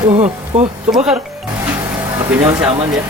Kebakar. Apinya masih aman ya?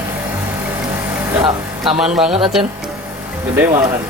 Aman banget, Acen. Gede malahan.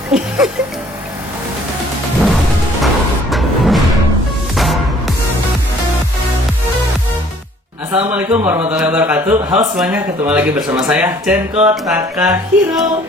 Assalamualaikum warahmatullahi wabarakatuh. Halo semuanya, ketemu lagi bersama saya Cenko Takahiro.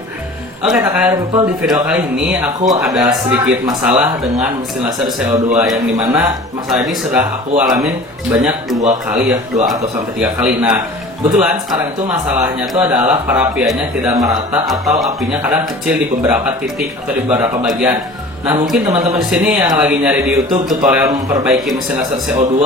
Oke, Takahiro People, di video kali ini aku ada sedikit masalah dengan mesin laser CO2 yang dimana masalah ini sudah aku alamin sebanyak 2 kali ya, 2 atau sampai 3 kali. Nah, kebetulan sekarang itu masalahnya itu adalah perapiannya tidak merata atau apinya kadang kecil di beberapa titik atau di beberapa bagian. Nah, mungkin teman-teman di sini yang lagi nyari di YouTube tutorial memperbaiki mesin laser CO2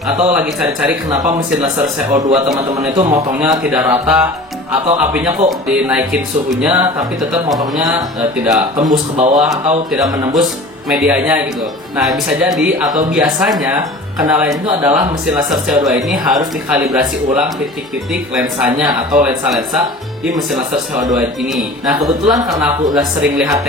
atau lagi cari-cari kenapa mesin laser CO2 teman-teman itu motongnya tidak rata atau apinya kok dinaikin suhunya tapi tetap motongnya tidak tembus ke bawah atau tidak menembus medianya gitu. Nah, bisa jadi atau biasanya kendalanya itu adalah mesin laser CO2 ini harus dikalibrasi ulang titik-titik lensanya atau lensa-lensa di mesin laser CO2 ini. Nah, kebetulan karena aku udah sering lihat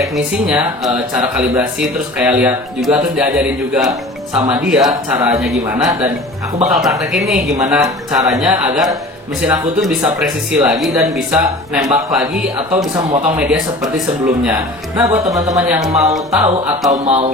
teknisinya, cara kalibrasi, terus kayak lihat juga, terus diajarin juga sama dia caranya gimana, dan aku bakal praktekin nih gimana caranya agar mesin aku tuh bisa presisi lagi dan bisa nembak lagi atau bisa memotong media seperti sebelumnya. Nah, buat teman-teman yang mau tahu atau mau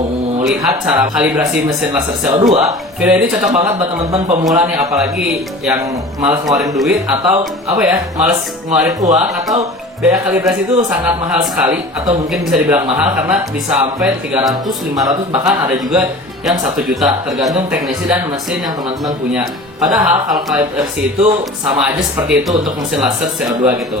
lihat cara kalibrasi mesin laser CO2, video ini cocok banget buat teman-teman pemula nih, apalagi yang malas ngeluarin duit atau apa ya, malas ngeluarin uang, atau biaya kalibrasi itu sangat mahal sekali, atau mungkin bisa dibilang mahal karena bisa sampai 300, 500, bahkan ada juga yang 1 juta, tergantung teknisi dan mesin yang teman-teman punya. Padahal kalau kalibrasi itu sama aja seperti itu untuk mesin laser CO2 gitu.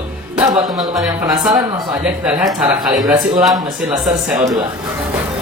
Nah, buat teman-teman yang penasaran, langsung aja kita lihat cara kalibrasi ulang mesin laser CO2.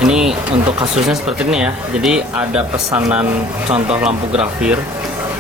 Ini untuk kasusnya seperti ini ya. Jadi ada pesanan contoh lampu grafir,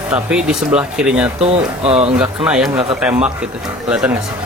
tapi di sebelah kirinya tuh nggak kena ya, nggak ketembak gitu. Kelihatan nggak sih?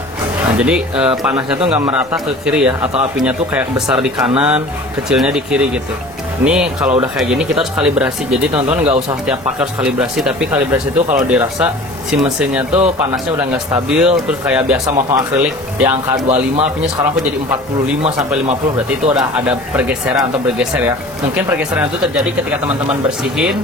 Nah, jadi panasnya tuh nggak merata ke kiri ya, atau apinya tuh kayak besar di kanan, kecilnya di kiri gitu. Ini kalau udah kayak gini kita harus kalibrasi. Jadi teman-teman nggak usah tiap pakai harus kalibrasi, tapi kalibrasi itu kalau dirasa si mesinnya tuh panasnya udah nggak stabil, terus kayak biasa motong akrilik di angka 25, apinya sekarang kok jadi 45 sampai 50, berarti itu udah ada pergeseran atau bergeser ya. Mungkin pergeseran itu terjadi ketika teman-teman bersihin,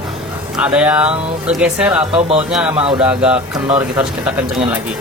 ada yang kegeser atau bautnya emang udah agak kendor gitu, harus kita kencengin lagi.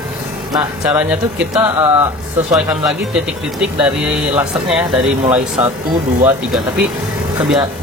Nah, caranya tuh kita sesuaikan lagi titik-titik dari lasernya ya, dari mulai 1, 2, 3. Tapi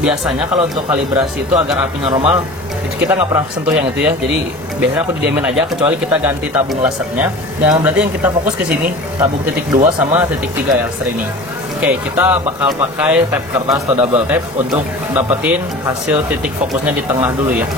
biasanya kalau untuk kalibrasi itu agar apinya normal, itu kita nggak pernah sentuh yang itu ya. Jadi biasanya aku didiamin aja, kecuali kita ganti tabung lasernya. Yang berarti yang kita fokus ke sini, tabung titik 2 sama titik 3 ya, laser ini. Oke, kita bakal pakai tape kertas atau double tape untuk dapetin hasil titik fokusnya di tengah dulu ya.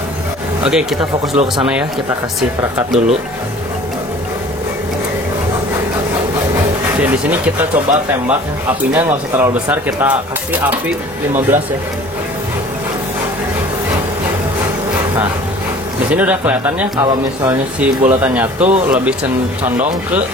Oke, kita fokus dulu ke sana ya. Kita kasih perekat dulu. Oke, di sini kita coba tembak ya. Apinya nggak usah terlalu besar, kita kasih api 15 ya. Nah, di sini udah kelihatannya kalau misalnya si bulatannya tuh lebih condong ke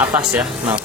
atas ya. Nah,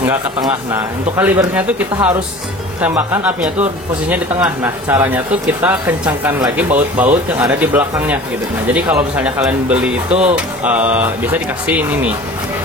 nggak ke tengah. Nah, untuk kalibernya tuh kita harus tembakan apinya tuh posisinya di tengah. Nah, caranya tuh kita kencangkan lagi baut-baut yang ada di belakangnya gitu. Nah, jadi kalau misalnya kalian beli itu bisa dikasih ini nih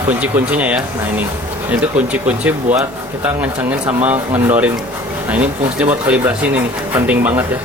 kunci-kuncinya ya. Nah, ini itu kunci-kunci buat kita ngencengin sama ngendorin. Nah, ini fungsinya buat kalibrasi ini nih, penting banget ya.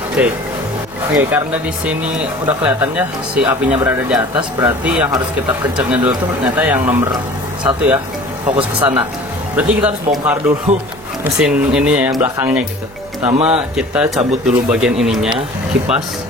Oke, karena di sini udah kelihatannya si apinya berada di atas, berarti yang harus kita kencengin dulu tuh ternyata yang nomor 1 ya, fokus ke sana. Berarti kita harus bongkar dulu mesin ininya ya, belakangnya gitu. Pertama kita cabut dulu bagian ininya, kipas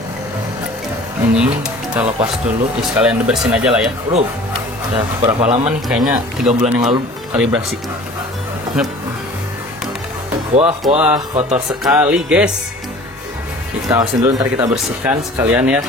ini kita lepas dulu, sekalian dibersihin aja lah ya. Udah berapa lama nih, kayaknya 3 bulan yang lalu kalibrasi. Wah, kotor sekali guys. Kita awasin dulu, ntar kita bersihkan sekalian ya.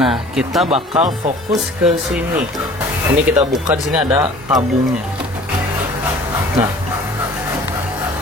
Nah, kita bakal fokus ke sini. Ini kita buka, di sini ada tabungnya. Nah,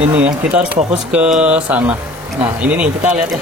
ini ya, kita harus fokus ke sana. Nah, ini nih, kita lihat ya.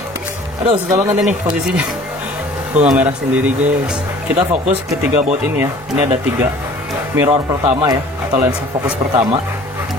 Aduh, susah banget ini posisinya. Aku nggak merah sendiri guys. Kita fokus ke 3 baut ini ya. Ini ada 3 mirror pertama ya, atau lensa fokus pertama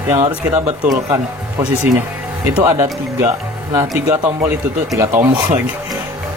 yang harus kita betulkan posisinya. Itu ada 3. Nah, 3 tombol itu tuh 3 tombol lagi.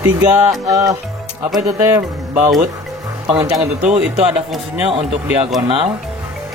3 apa itu teh, baut pengencang itu ada fungsinya untuk diagonal,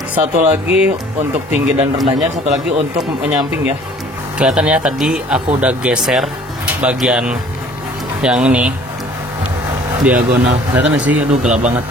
1 lagi untuk tinggi dan rendahnya, 1 lagi untuk menyamping ya. Kelihatan ya, tadi aku udah geser bagian yang ini. diagonal. Kelihatan nggak sih? Aduh gelap banget.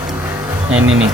Nah ini nih,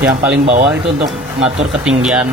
yang paling bawah itu untuk ngatur ketinggian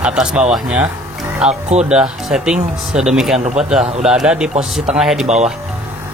atas bawahnya. Aku udah setting sedemikian rupa, udah ada di posisi tengah ya, di bawah.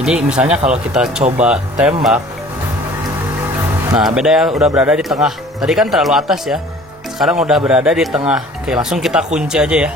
Jadi misalnya kalau kita coba tembak, nah beda ya, udah berada di tengah. Tadi kan terlalu atas ya, sekarang udah berada di tengah. Oke, langsung kita kunci aja ya.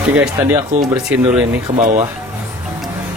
Oke guys, tadi aku bersihin dulu ini ke bawah.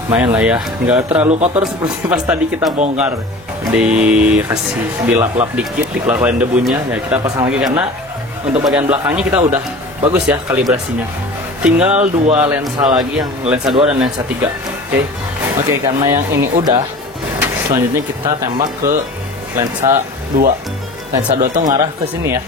Lumayan lah ya, nggak terlalu kotor seperti pas tadi kita bongkar. Dikasih dilap-lap dikit, dikeluarin debunya. Ya kita pasang lagi karena untuk bagian belakangnya kita udah bagus ya kalibrasinya. Tinggal 2 lensa lagi, yang lensa 2 dan lensa 3. Oke, karena yang ini udah, selanjutnya kita tembak ke lensa 2. Lensa 2 tuh ngarah ke sini ya.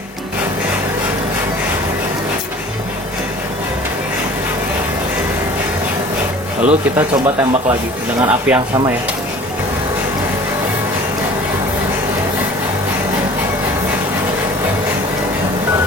Lalu kita coba tembak lagi dengan api yang sama ya.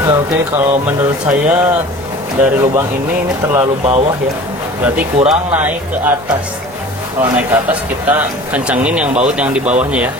Oke, kalau menurut saya dari lubang ini terlalu bawah ya. Berarti kurang naik ke atas. Kalau naik ke atas kita kencangin yang baut yang di bawahnya ya.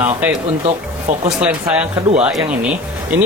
Nah oke, untuk fokus lensa yang kedua yang ini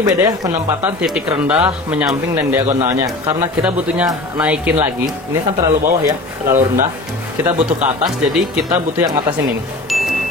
beda ya penempatan titik rendah, menyamping dan diagonalnya. Karena kita butuhnya naikin lagi. Ini kan terlalu bawah ya, terlalu rendah. Kita butuh ke atas, jadi kita butuh yang atas ini nih.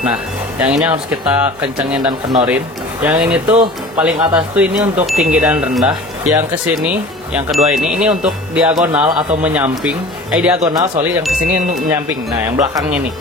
Nah, yang ini harus kita kencengin dan kenorin. Yang ini tuh paling atas tuh ini untuk tinggi dan rendah. Yang kesini, yang kedua ini untuk diagonal atau menyamping. Diagonal, yang kesini untuk menyamping. Nah, yang belakangnya nih.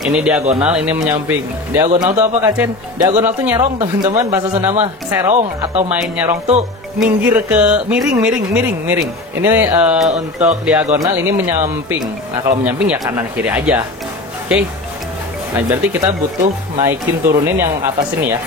Ini diagonal, ini menyamping. Diagonal tuh apa Kak Chen? Diagonal tuh nyerong teman-teman, bahasa Sunda mah serong, atau main nyerong tuh minggir ke miring. Ini untuk diagonal, ini menyamping. Nah kalau menyamping ya kanan kiri aja. Oke. Nah berarti kita butuh naikin turunin yang atas ini ya.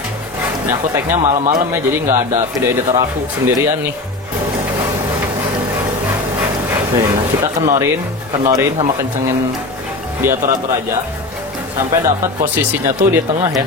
Nah aku tag-nya malam-malam ya, jadi nggak ada video editor aku sendirian nih. Oke, nah kita kenorin sama kencengin, diatur-atur aja sampai dapat posisinya tuh di tengah ya.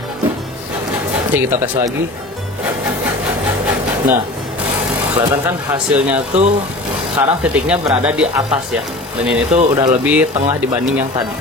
Oke, kita tes lagi. Nah, kelihatan kan hasilnya tuh sekarang titiknya berada di atas ya. Dan ini tuh udah lebih tengah dibanding yang tadi.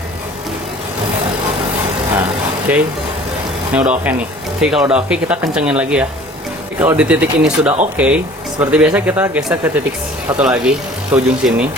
Nah, oke. Ini udah oke nih. Oke, kalau udah oke kita kencengin lagi ya. Oke, kalau di titik ini sudah oke, seperti biasa kita geser ke titik satu lagi, ke ujung sini.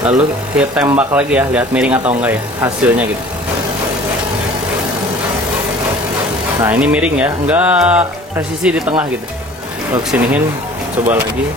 Lalu kita tembak lagi ya, lihat miring atau enggak ya hasilnya gitu. Nah ini miring ya, enggak presisi di tengah gitu. Lalu kesiniin, coba lagi.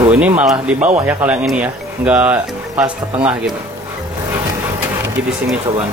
Tuh ini malah di bawah ya kalau yang ini ya, enggak pas ke tengah gitu. Lagi di sini coba.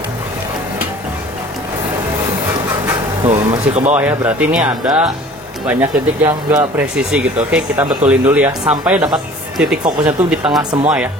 Tuh masih ke bawah ya, berarti ini ada banyak titik yang enggak presisi gitu. Oke, kita betulin dulu ya sampai dapat titik fokusnya tuh di tengah semua ya.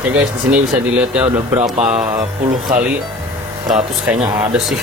Oke guys, di sini bisa dilihat ya udah berapa puluh kali, 100 kayaknya ada sih.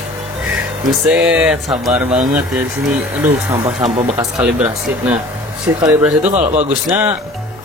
Buset, sabar banget ya di sini. Aduh, sampah-sampah bekas kalibrasi. Nah, si kalibrasi itu kalau bagusnya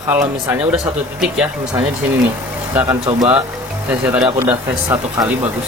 kalau misalnya udah satu titik ya, misalnya di sini nih. Kita akan coba tesnya, tadi aku udah tes 1 kali bagus.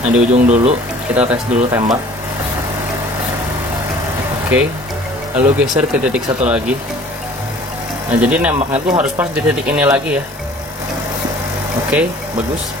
Nah, di ujung dulu kita tes dulu tembak. Oke. Lalu geser ke titik satu lagi. Nah jadi nembaknya tuh harus pas di titik ini lagi ya. Oke, bagus.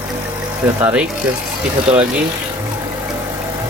Kita tarik ke titik satu lagi.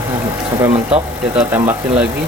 Nah, sampai mentok, kita tembakin lagi.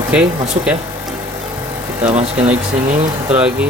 Oke, masuk ya. Kita masukin lagi ke sini, satu lagi.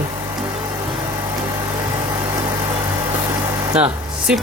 Nah, sip.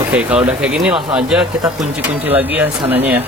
Oke, kalau udah kayak gini langsung aja kita kunci-kunci lagi ya sananya ya.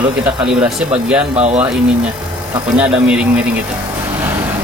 Lalu kita kalibrasi bagian bawah ininya. Takutnya ada miring-miring gitu.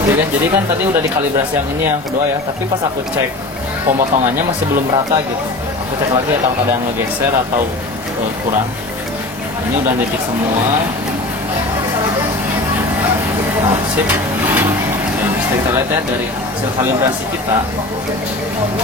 Jadi kan tadi udah dikalibrasi yang ini yang kedua ya, tapi pas aku cek pemotongannya masih belum rata gitu. Aku cek lagi ya, takut ada yang ngegeser atau kurang. Ini udah titik semua. Nah, sip. Nah, bisa kita lihat ya dari hasil kalibrasi kita.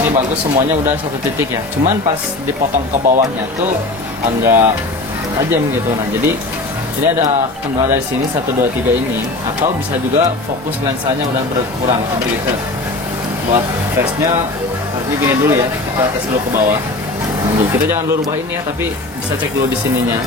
Ini bagus, semuanya udah satu titik ya. Cuman pas dipotong ke bawahnya tuh agak tajam gitu. Nah, jadi ini ada kendala dari sini 1, 2, 3 ini, atau bisa juga fokus lensanya udah berkurang atau bergeser. Buat tesnya harusnya gini dulu ya, kita tes dulu ke bawah. Kita jangan dulu rubah ini ya, tapi bisa cek dulu di sininya.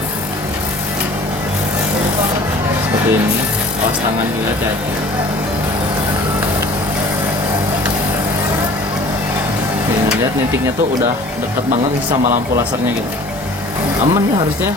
Seperti ini, awas tangan juga hati-hati. Ini lihat nitiknya tuh udah deket banget nih sama lampu lasernya gitu. Aman ya harusnya.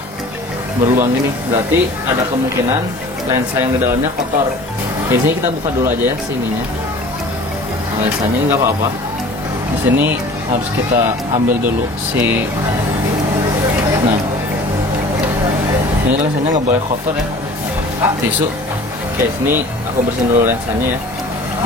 Berlubang ini berarti ada kemungkinan lensa yang di dalamnya kotor. Di sini kita buka dulu aja ya sininya. Lensanya nggak apa-apa. Di sini harus kita ambil dulu si. Nah, ini lensanya nggak boleh kotor ya. Tisu. Oke, sini aku bersihin dulu lensanya ya.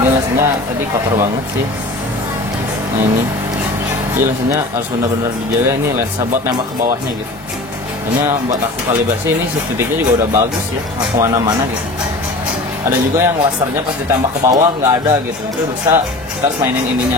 Ini lensanya tadi kotor banget sih. Nah ini lensanya harus benar-benar dijaga. Ini lensa buat nembak ke bawahnya gitu. Ini buat aku kalibrasi, ini titiknya juga udah bagus ya, nggak kemana-mana gitu. Ada juga yang lasernya pas ditembak ke bawah nggak ada gitu, itu bisa kita harus mainin ininya.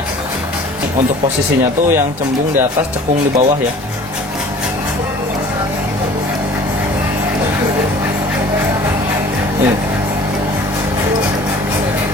Untuk posisinya tuh yang cembung di atas, cekung di bawah ya.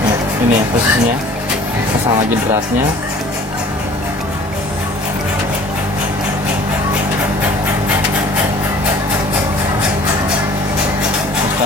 Nah, ini ya posisinya, pasang lagi derasnya.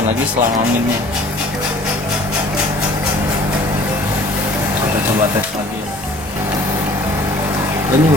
Lagi selang anginnya. Kita coba tes lagi. Ini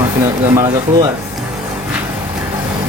malah gak keluar.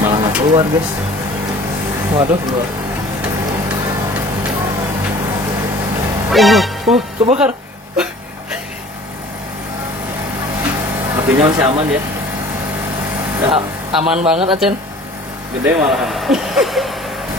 Malah gak keluar guys. Waduh keluar. Kebakar. Apinya masih aman ya. Aman banget Acen. Gede malah.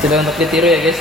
Tidak untuk ditiru ya guys.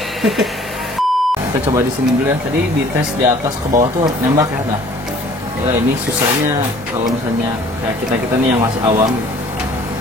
Kita coba di sini dulu ya. Tadi dites di atas ke bawah tuh nembak ya. Nah, ya ini susahnya kalau misalnya kayak kita nih yang masih awam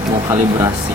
mau kalibrasi.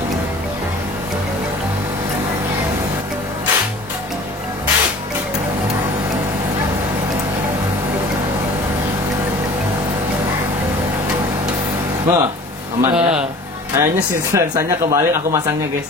Wah, aman ya. Kayaknya si lensanya kebalik, aku masangnya guys.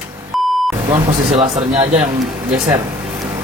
Cuman posisi lasernya aja yang geser.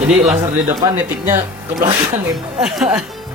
Jadi laser di depan, nitiknya ke belakang gitu.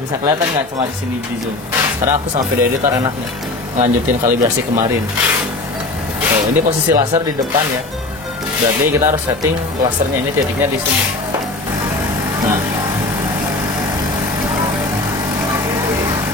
Bisa kelihatan nggak cuma di sini di zoom. Karena aku sama video editor enaknya ngelanjutin kalibrasi kemarin. Tuh, ini posisi laser di depan ya. Berarti kita harus setting lasernya, ini titiknya di sini. Nah,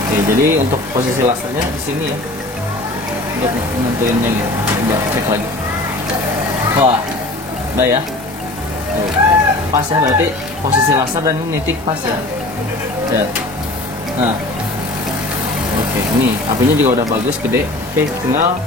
oke, jadi untuk posisi lasernya di sini ya. Untuk nentuinnya gitu. Coba cek lagi. Wah, udah ya. Tuh, pas ya, berarti posisi laser dan ini nitik pas ya. Ya. Nah, oke, ini apinya juga udah bagus, gede. Oke, tinggal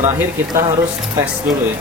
terakhir kita harus tes dulu ya.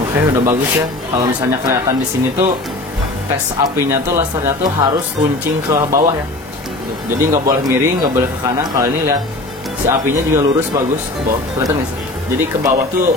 Oke, udah bagus ya. Kalau misalnya kelihatan di sini tuh tes apinya tuh lasernya tuh harus runcing ke bawah ya. Jadi nggak boleh miring, nggak boleh ke kanan. Kalau ini lihat si apinya juga lurus bagus ke bawah. Kelihatan nggak sih? Jadi ke bawah tuh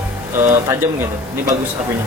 tajam gitu. Ini bagus apinya.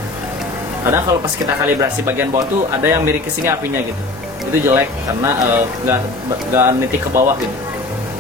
Kadang kalau pas kita kalibrasi bagian bawah tuh ada yang miring ke sini apinya gitu. Itu jelek karena nggak nitik ke bawah gitu.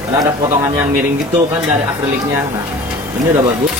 Karena ada potongan yang miring gitu kan dari akriliknya. Nah, ini udah bagus.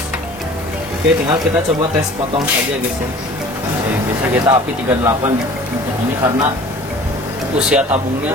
Oke, tinggal kita coba tes potong saja guys ya. Oke, bisa kita api 38 ya. Ini karena usia tabungnya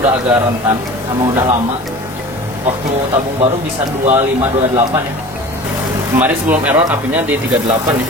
udah agak rentan sama udah lama. Waktu tabung baru bisa 25-28 ya. Kemarin sebelum error apinya di 38 ya.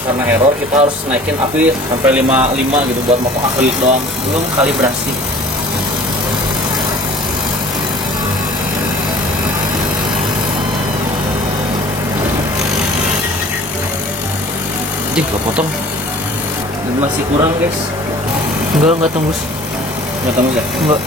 Karena error kita harus naikin api sampai 55 gitu buat motong akrilik doang belum kalibrasi. Jadi gak potong dan masih kurang guys. Enggak tembus. Nggak tembus ya? Enggak.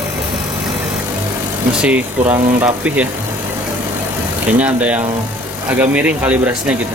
Masih kurang rapih ya. Kayaknya ada yang agak miring kalibrasinya gitu.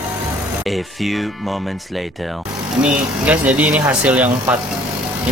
A few moments later. Ini guys, jadi ini hasil yang 4.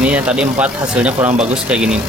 Ini yang tadi 4 hasilnya kurang bagus kayak gini.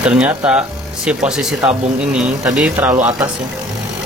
Ternyata si posisi tabung ini tadi terlalu atas ya.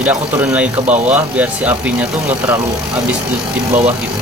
Jadi aku turunin lagi ke bawah biar si apinya tuh nggak terlalu habis di bawah gitu.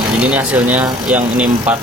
Nah, jadi ini hasilnya yang ini 4.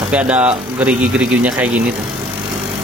Tapi ada gerigi-geriginya kayak gini tuh.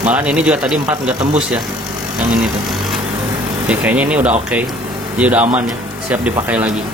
Malah ini juga tadi 4 nggak tembus ya. Yang ini tuh. Oke, kayaknya ini udah oke. Jadi udah aman ya, siap dipakai lagi.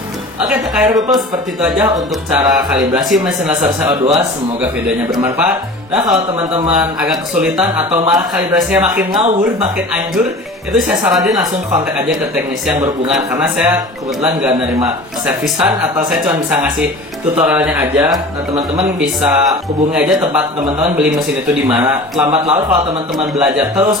Oke, TKR People, seperti itu aja untuk cara kalibrasi mesin laser CO2. Semoga videonya bermanfaat. Nah, kalau teman-teman agak kesulitan atau malah kalibrasinya makin ngawur, makin anjur, itu saya saranin langsung kontak aja ke teknisi yang berhubungan. Karena saya kebetulan nggak nerima servisan atau saya cuma bisa ngasih tutorialnya aja. Nah, teman-teman bisa hubungi aja tempat teman-teman beli mesin itu di mana. Lambat laun kalau teman-teman belajar terus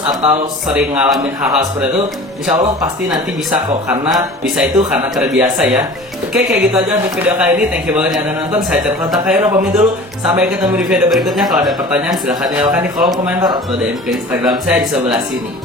atau sering ngalamin hal-hal seperti itu, insya Allah pasti nanti bisa kok. Karena bisa itu karena terbiasa ya. Oke, kayak gitu aja untuk video kali ini. Thank you banget yang udah nonton. Saya Chen Kota Kairo pamit dulu. Sampai ketemu di video berikutnya. Kalau ada pertanyaan silahkan nyalakan di kolom komentar atau DM ke Instagram saya di sebelah sini.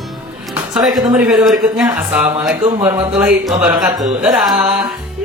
Sampai ketemu di video berikutnya. Assalamualaikum warahmatullahi wabarakatuh. Dadah.